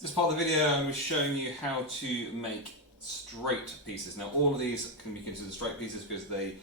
This part of the video I'm showing you how to make straight pieces. Now all of these can be considered straight pieces because they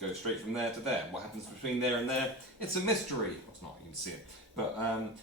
go straight from there to there. What happens between there and there, it's a mystery. Well, it's not, you can see it. But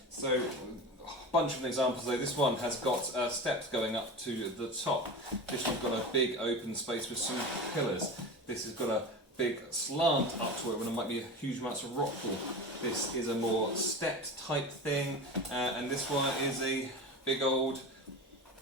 so a bunch of examples though. This one has got steps going up to the top. This one's got a big open space with some pillars. This has got a big slant up to it when there might be huge amounts of rock fall. This is a more stepped type thing, and this one is a big old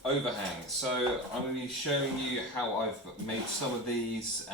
overhang. So I'm going to be showing you how I've made some of these,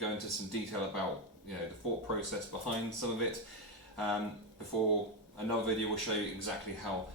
go into some detail about the thought process behind some of it. Before another video will show you exactly how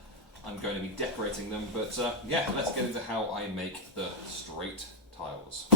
I'm going to be decorating them. But yeah, let's get into how I make the straight tiles.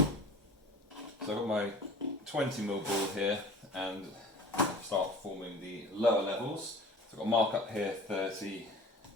So I've got my 20mm board here and start forming the lower levels. So I've got a mark up here 30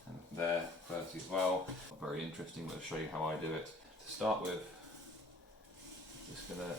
and there 30 as well. Not very interesting, but I'll show you how I do it. To start with, I'm just going to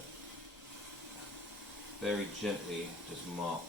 very gently just mark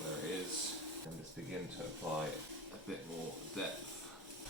where it is and just begin to apply a bit more depth.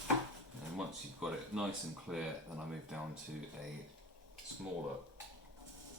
And once you've got it nice and clear, then I move down to a smaller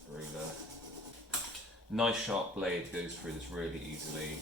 ruler. Nice sharp blade goes through this really easily.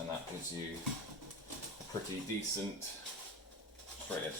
And that gives you a pretty decent straight edge.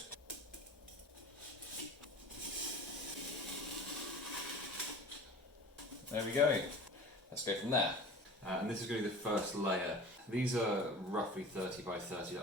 There we go. Let's go from there. And this is going to be the first layer. These are roughly 30 by 30,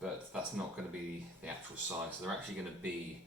but that's not going to be the actual size. So they're actually going to be,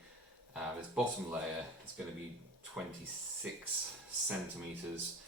this bottom layer is going to be 26 centimeters.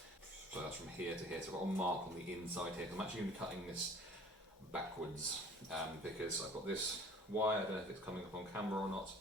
So that's from here to here. So I've got a mark on the inside here. I'm actually going to be cutting this backwards because I've got this wire. I don't know if it's coming up on camera or not.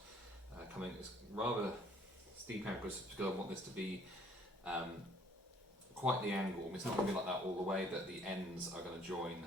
It's rather steep angles because I want this to be quite the angle. It's not going to be like that all the way, but the ends are going to join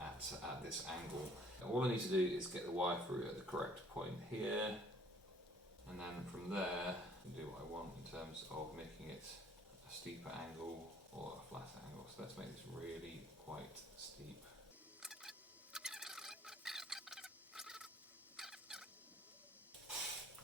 at this angle. All I need to do is get the wire through at the correct point here, and then from there do what I want in terms of making it a steeper angle or a flat angle. So let's make this really quite steep.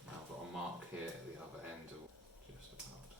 Now I've got a mark here at the other end, just about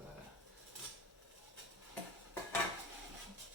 there.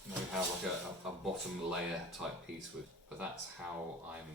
Now we have like a bottom layer type piece but that's how I'm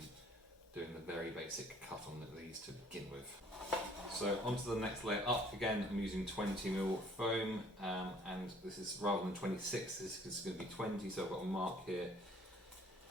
doing the very basic cut on these to begin with. So onto the next layer up. Again, I'm using 20mm foam, and this is rather than 26, this is going to be 20, so I've got a mark here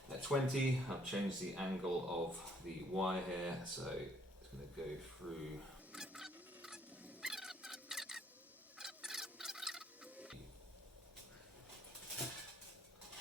at 20. I've changed the angle of the wire here, so it's going to go through.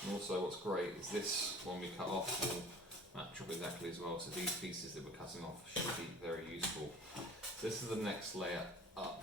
And also what's great is this one we cut off will match up exactly as well, so these pieces that we're cutting off should be very useful. So this is the next layer up.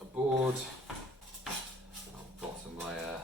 A board, our bottom layer,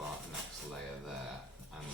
our next layer there. And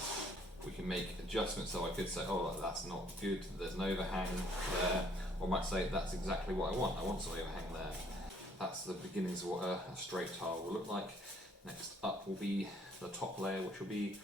we can make adjustments, so I could say, oh that's not good, there's an overhang there, or I might say that's exactly what I want some overhang there. That's the beginnings of what a straight tile will look like. Next up will be the top layer, which will be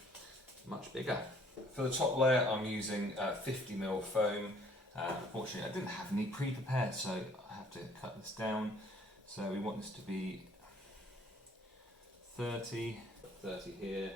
much bigger. For the top layer I'm using 50mm foam. Unfortunately I didn't have any pre-prepared, so I have to cut this down. So we want this to be 30 here.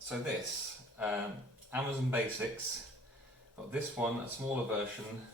So this, Amazon Basics, got this one, a smaller version,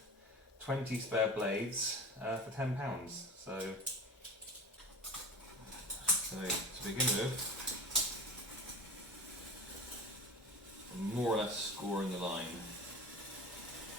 20 spare blades for £10. So to begin with, I'm more or less scoring the line.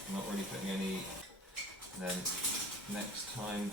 I'm not really putting any. Then next time,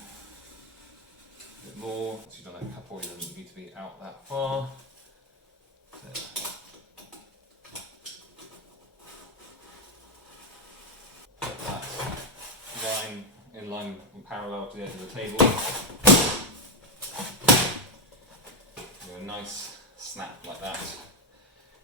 a bit more. Once you've done a couple, it doesn't need to be out that far. So, in line and parallel to the edge of the table. Do a nice snap like that.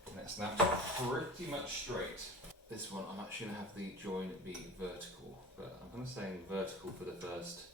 And that snaps pretty much straight. This one I'm actually going to have the join be vertical, but I'm going to say vertical for the first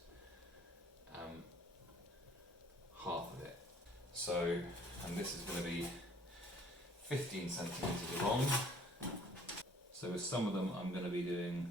So, and this is going to be 15 centimetres long. So with some of them I'm going to be doing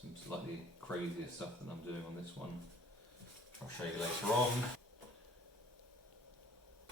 some slightly crazier stuff than I'm doing on this one. I'll show you later on.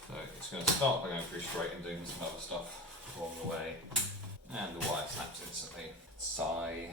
So it's going to start by going through straight and doing some other stuff along the way. And the wire snaps instantly. Sigh.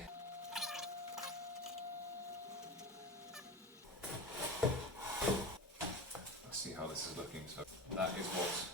Let's see how this is looking. So that is what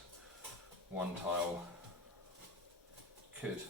one tile could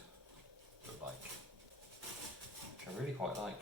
look like, which I really quite like.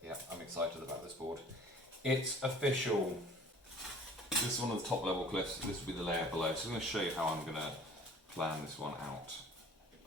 Yeah, I'm excited about this board. It's official. This is one of the top level cliffs. This will be the layer below. So I'm going to show you how I'm going to plan this one out.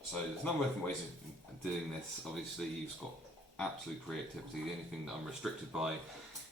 So there's a number of different ways of doing this. Obviously you've got absolute creativity. The only thing that I'm restricted by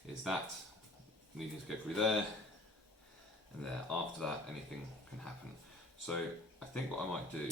is that needing to go through there and there. After that anything can happen. So I think what I might do,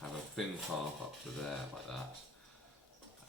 have a thin path up to there like that,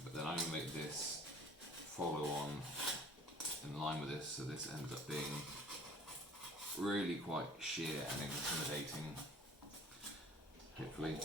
but then I'm going to make this follow on in line with this, so this ends up being really quite sheer and intimidating, hopefully,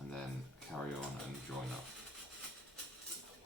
and then carry on and join up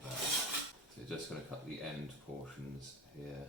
there. So you're just going to cut the end portions here.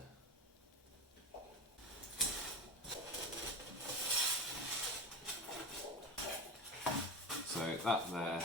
So that there,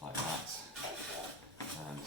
like that, and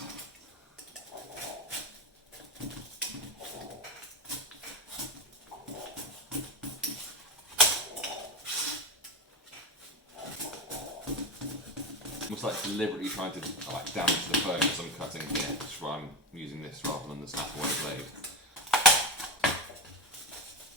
almost like deliberately trying to like damage the foam as I'm cutting here, which is why I'm using this rather than the snap away blade.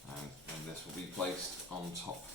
And then this will be placed on top.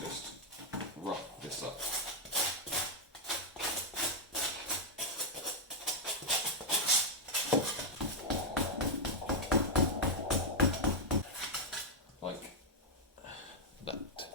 Just rough this up. Like that.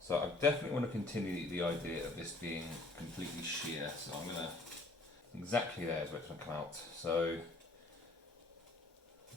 So I definitely want to continue the idea of this being completely sheer, so I'm going to, exactly there is where it's going to come out. So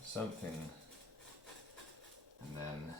something, and then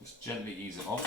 just gently ease it off.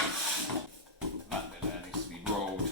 That bit there needs to be rolled.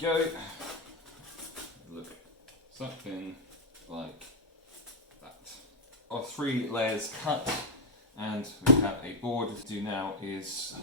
There we go. Look, something like that. Our 3 layers cut, and we have a board. To do now is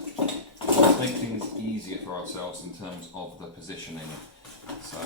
make things easier for ourselves in terms of the positioning. So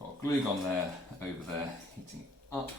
got a glue gun there, over there, heating up.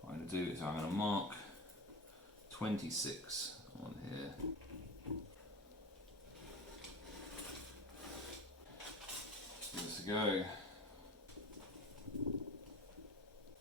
What I'm going to do is I'm going to mark 26 on here. Give this a go.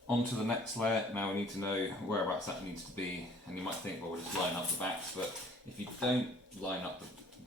On to the next layer. Now we need to know whereabouts that needs to be, and you might think, well, we'll just line up the backs, but if you don't line up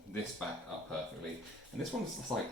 this back up perfectly, and this one's like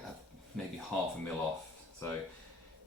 maybe half a mil off, so if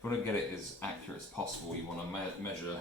you want to get it as accurate as possible, you want to measure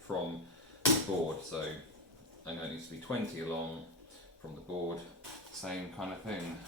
from the board. So I know it needs to be 20 along from the board, same kind of thing.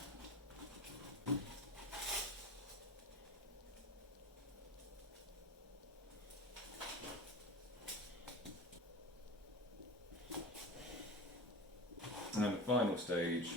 And then the final stage,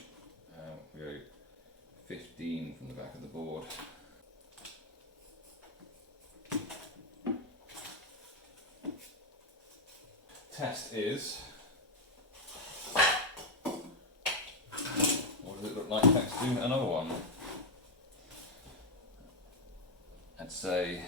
we go 15 from the back of the board. Test is, what does it look like next to another one? I'd say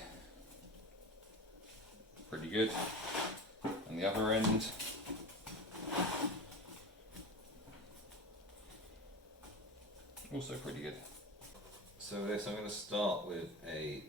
pretty good. And the other end, also pretty good. So this, I'm going to start with a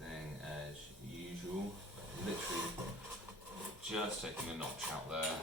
thing as usual, literally just taking a notch out there,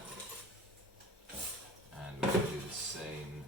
and we're going to do the same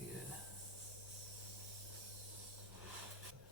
here.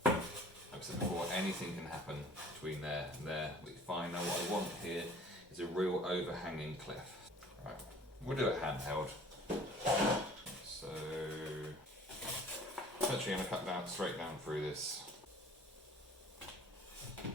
Like I said before, anything can happen between there and there, which is fine. Now what I want here is a real overhanging cliff. Right, we'll do it handheld. So essentially I'm going to cut down straight down through this. And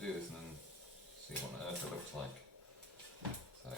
do this and then see what on earth it looks like. So,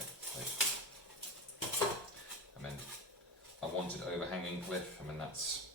and then I wanted overhanging cliff, I mean that's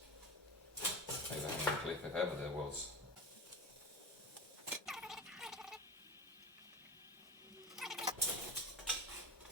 overhanging cliff if ever there was.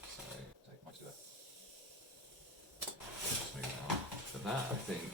So, take much of that. Just move it out. For that, I think,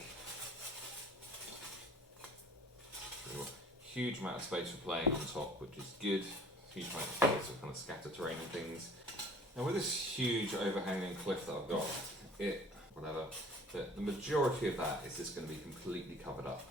huge amount of space for playing on top, which is good. Huge amount of space for kind of scatter terrain and things. Now with this huge overhanging cliff that I've got, the majority of that is just going to be completely covered up.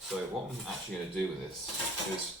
So what I'm actually going to do with this is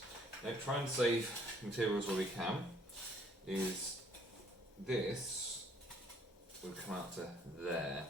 try and save materials where we can. Is this would come out to there,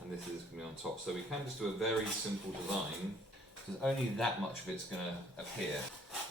and this is going to be on top. So we can just do a very simple design, because only that much of it's going to appear,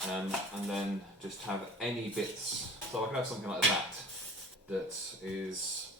and then just have any bits. So I can have something like that is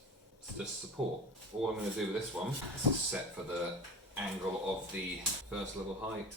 just support. All I'm going to do with this one, this is set for the angle of the first level height.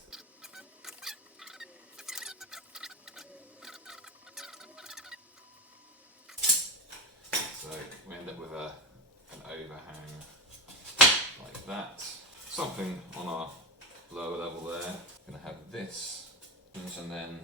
So we end up with an overhang like that. Something on our lower level there. I'm going to have this, and then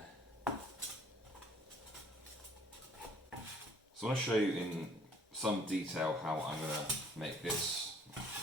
so I want to show you in some detail how I'm going to make this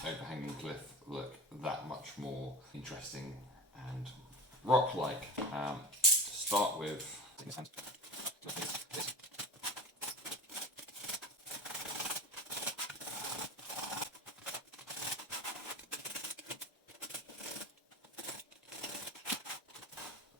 overhanging cliff look that much more interesting and rock-like. To start with,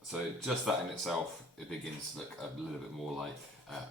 so just that in itself, it begins to look a little bit more like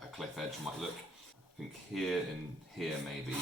a cliff edge might look. I think here and here maybe,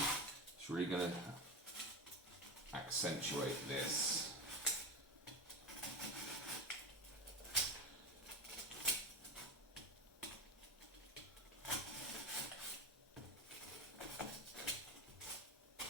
it's really going to accentuate this.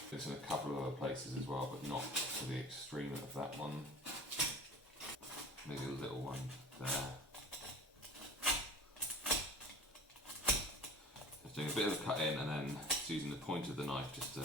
This in a couple of other places as well, but not to the extreme of that one. Maybe a little one there. Just doing a bit of a cut in and then just using the point of the knife just to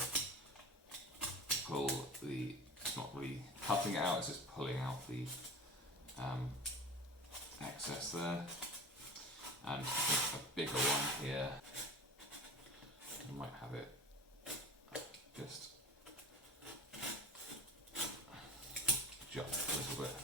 pull the, it's not really cutting it out, it's just pulling out the excess there. And I think a bigger one here, I might have it just a little bit.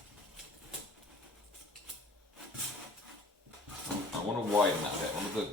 I want to widen that a bit. One of the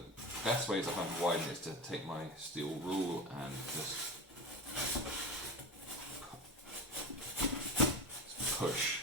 best ways I found to widen it is to take my steel rule and just push.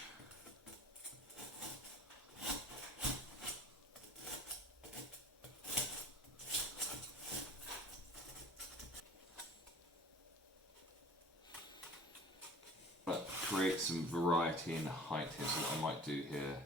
But create some variety in the height here. So what I might do here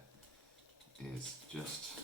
is just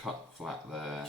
cut flat there.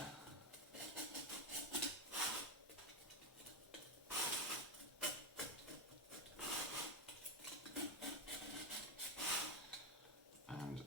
And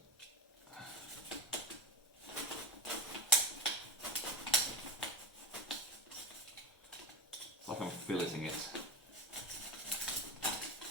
it's like I'm filleting it.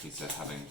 He said having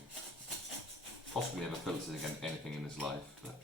possibly never filleted again anything in his life, but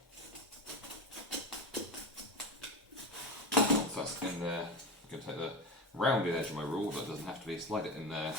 once that's in there, I'm going to take the rounded edge of my rule, that doesn't have to be, slide it in there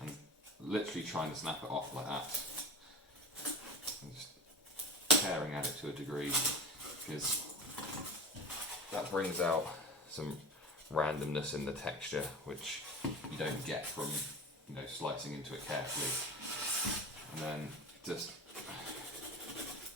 and literally trying to snap it off like that. I'm just tearing at it to a degree, because that brings out some randomness in the texture, which you don't get from, you know, slicing into it carefully. And then just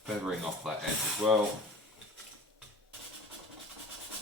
feathering off that edge as well.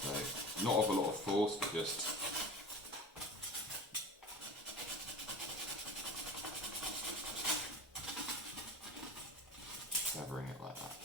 So not of a lot of force, but just feathering it like that.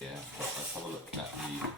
Yeah, let's have a look at the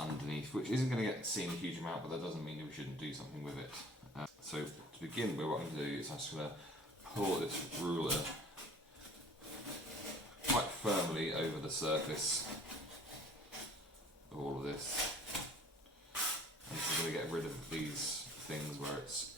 underneath, which isn't going to get seen a huge amount, but that doesn't mean that we shouldn't do something with it. So to begin with, what I'm going to do is I'm just going to pull this ruler quite firmly over the surface of all of this. I'm just going to get rid of these things where it's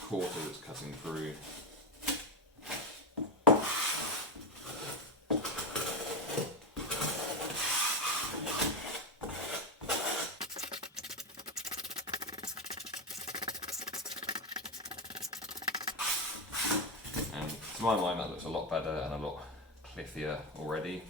quarter that's cutting through. To my mind, that looks a lot better and a lot cliffier already.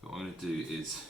What I'm going to do is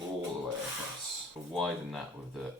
all the way across, widen that with the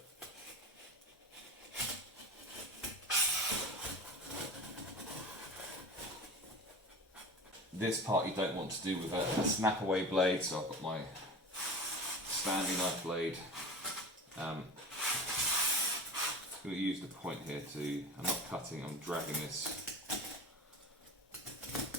this part you don't want to do with a snap away blade, so I've got my standing knife blade. I'm going to use the point here to, I'm not cutting, I'm dragging this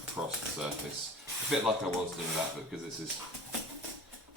across the surface. A bit like I was doing that, but because this is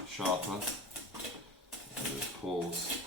sharper, so there's pulls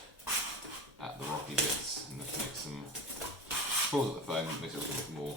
at the rocky bits, and this makes some pulls at the foam, makes it a little bit more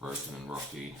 broken and rocky.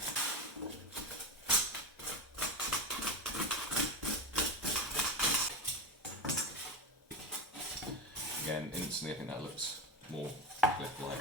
Again, instantly I think that looks more cliff-like.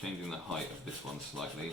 Changing the height of this one slightly.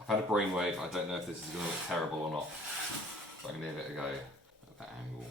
I've had a brainwave, I don't know if this is going to look terrible or not, but I'm going to give it a go at that angle.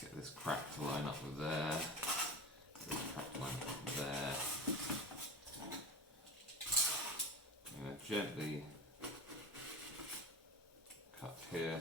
Get this crack to line up with there. There. I'm going to gently cut here.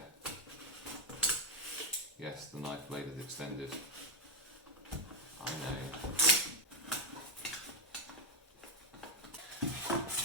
Yes, the knife blade is extended. I know.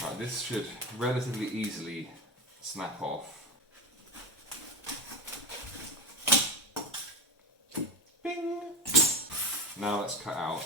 Right, this should relatively easily snap off. Bing! Now let's cut out.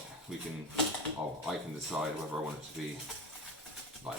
I can decide whether I want it to be like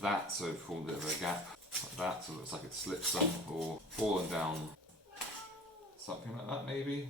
that, so form a bit of a gap, like that, so it looks like it slips some, or falling down, something like that maybe.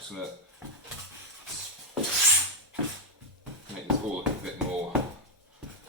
So that make this all look a bit more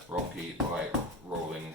rocky by rolling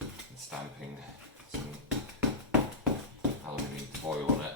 and stamping some aluminium foil on it.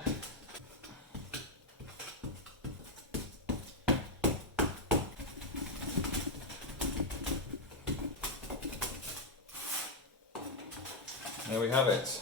There we have it.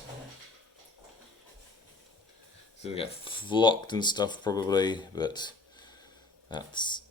It's going to get flocked and stuff probably, but that's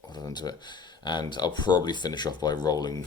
what I've done to it. And I'll probably finish off by rolling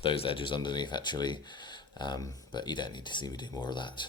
those edges underneath actually, but you don't need to see me do more of that.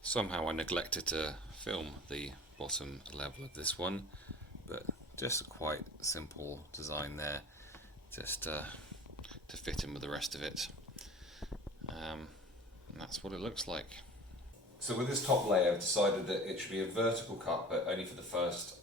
Somehow I neglected to film the bottom level of this one, but just a quite simple design there, just to fit in with the rest of it. And that's what it looks like. So with this top layer, I've decided that it should be a vertical cut, but only for the first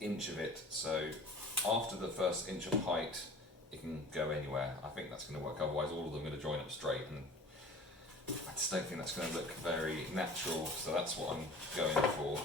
inch of it. So after the first inch of height, it can go anywhere. I think that's going to work. Otherwise, all of them are going to join up straight, and I just don't think that's going to look very natural. So that's what I'm going for.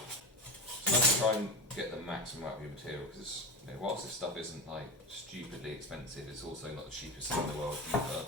So let's try and get the maximum out of your material, because whilst this stuff isn't like stupidly expensive, it's also not the cheapest thing in the world either.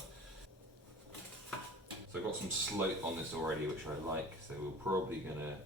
So I've got some slope on this already, which I like, so we're probably going to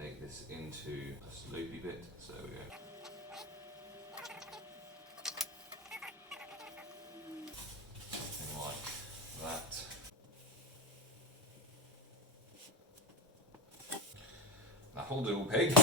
make this into a slopey bit. So there we go. Something like that. That'll do, pig.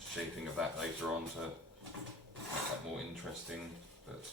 Shaping of that later on to make that more interesting, but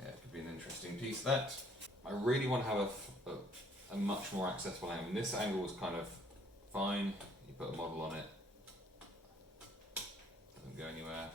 yeah, it could be an interesting piece, that. I really want to have a much more accessible angle. And this angle was kind of fine. You put a model on it, doesn't go anywhere,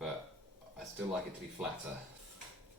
but I still like it to be flatter.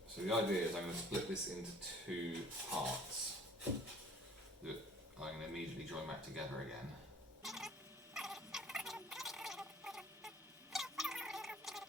So the idea is I'm going to split this into two parts that I'm going to immediately join back together again.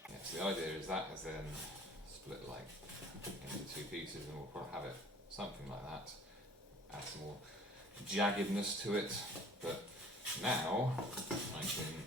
Yeah, so the idea is that is then split like into two pieces, and we'll probably have it something like that. Add some more jaggedness to it, but now I can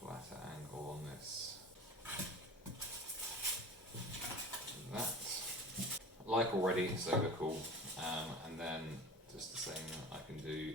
flatter angle on this. That, like already, so they're cool. And then just the same I can do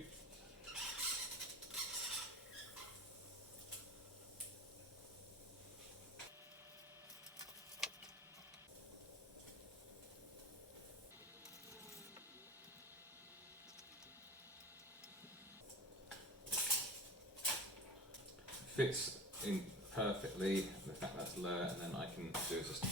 fits in perfectly. The fact that's lower, and then I can do is just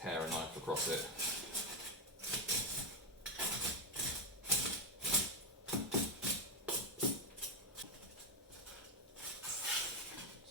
tear a knife across it.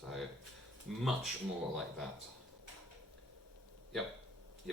So much more like that. Yep. So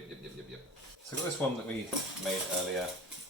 I've got this one that we made earlier,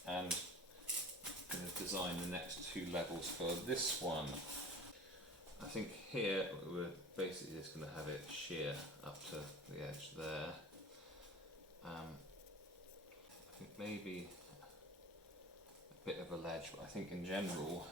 and I'm going to design the next two levels for this one. I think here we're basically just going to have it shear up to the edge there. I think maybe a bit of a ledge, but I think in general,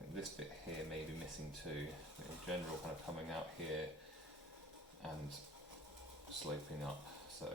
I think this bit here may be missing too. In general, kind of coming out here and sloping up. So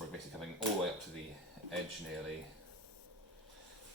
we're basically coming all the way up to the edge nearly.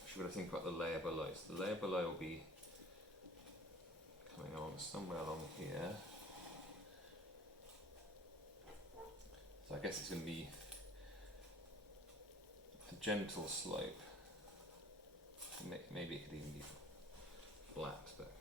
Actually, got to think about the layer below. So the layer below will be coming along somewhere along here. So I guess it's going to be a gentle slope. Maybe it could even be flat, but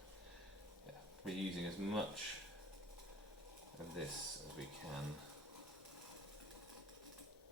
yeah, we're using as much of this as we can,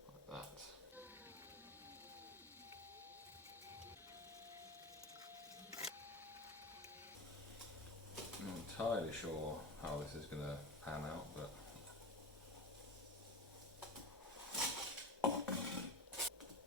like that. I'm not entirely sure how this is going to pan out, but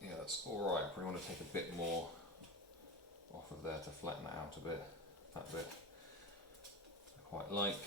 yeah, that's alright. I probably want to take a bit more off of there to flatten it out a bit. That bit I quite like.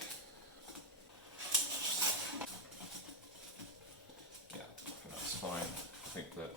Yeah, I think that's fine. I think that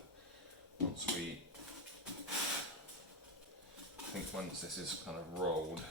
once this is kind of rolled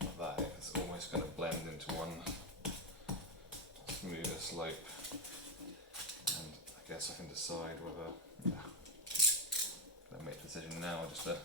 like that, it's almost going to blend into one smoother slope. And I guess I can decide whether I make a decision now or just to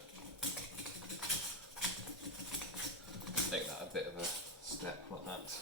take that a bit of a step like that.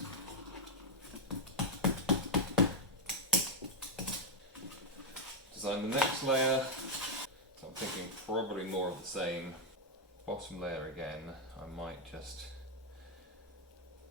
Design the next layer. So I'm thinking probably more of the same. Bottom layer again, I might just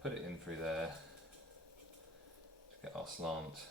put it in through there to get our slant,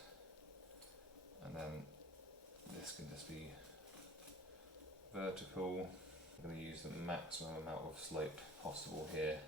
and then this can just be vertical. I'm going to use the maximum amount of slope possible here.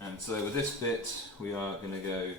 And And so with this bit, we are going to go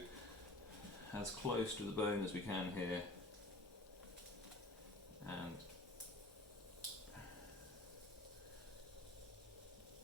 as close to the bone as we can here, and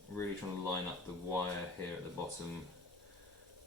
really trying to line up the wire here at the bottom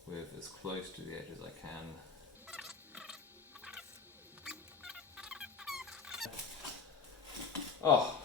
with as close to the edge as I can. Oh,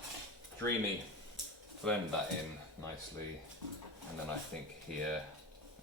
dreamy. Blend that in nicely, and then I think here,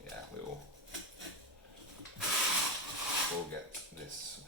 yeah, we'll get this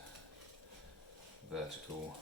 vertical.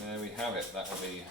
There we have it. That will be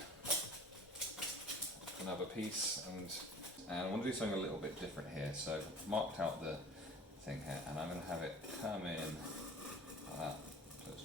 another piece, and I want to do something a little bit different here. So I've marked out the thing here, and I'm going to have it come in like that, so it's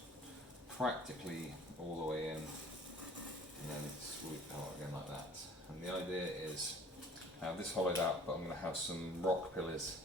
practically all the way in, and then sweep out again like that. And the idea is I have this hollowed out, but I'm going to have some rock pillars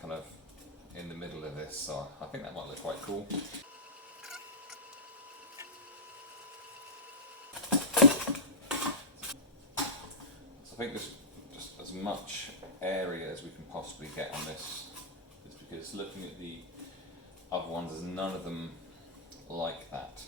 kind of in the middle of this, so I think that might look quite cool. So I think there's just as much area as we can possibly get on this, is because looking at the other ones, there's none of them like that.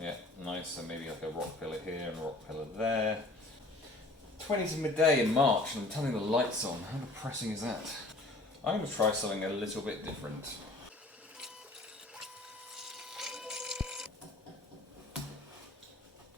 Yeah, nice. So maybe like a rock pillar here and a rock pillar there. 20 to midday in March, and I'm turning the lights on. How depressing is that? I'm going to try something a little bit different.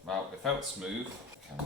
Well, it felt smooth. Can we?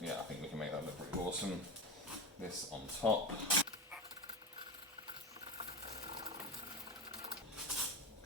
Yeah, I think we can make that look pretty awesome. This on top.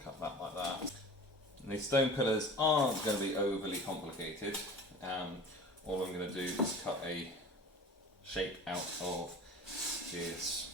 Cut that like that. And these stone pillars aren't going to be overly complicated. All I'm going to do is cut a shape out of this,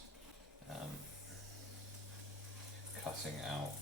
cutting out.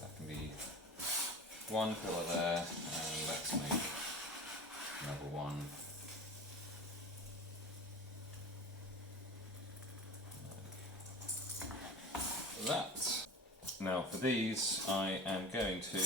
That can be one pillar there, and let's make another one. That. Now for these, I am going to.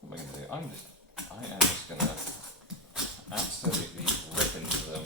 What am I going to do? I am just going to absolutely rip into them.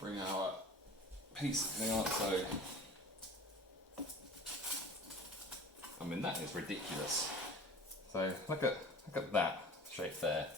Bring our piece thing out. So, I mean, that is ridiculous. So look at that shape there.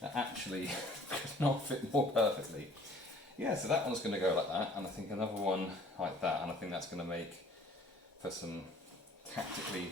That actually could not fit more perfectly. Yeah, so that one's going to go like that, and I think another one like that, and I think that's going to make for some tactically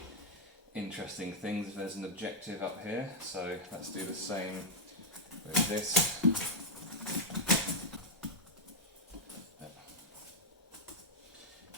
interesting things. There's an objective up here, so let's do the same with this.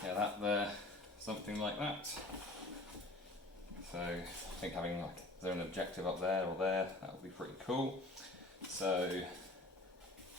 Yeah, that there, something like that. So I think having like, is there an objective up there or there? That would be pretty cool. So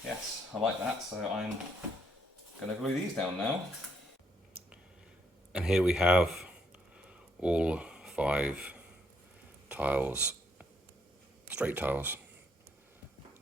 yes, I like that. So I'm going to glue these down now. And here we have all 5 tiles, straight tiles,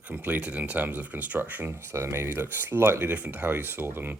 completed in terms of construction. So they maybe look slightly different to how you saw them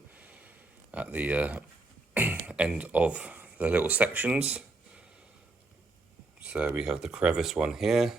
at the end of the little sections. So we have the crevice one here.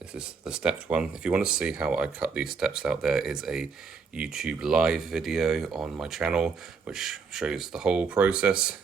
This is the stepped one. If you want to see how I cut these steps out, there is a YouTube live video on my channel which shows the whole process.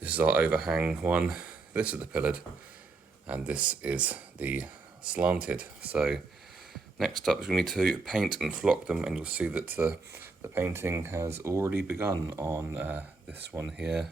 This is our overhang one. This is the pillared, and this is the slanted. So next up is going to be to paint and flock them, and you'll see that the painting has already begun on this one here.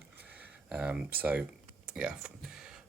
So yeah.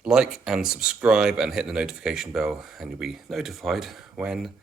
Like and subscribe and hit the notification bell, and you'll be notified when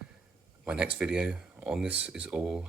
my next video on this is all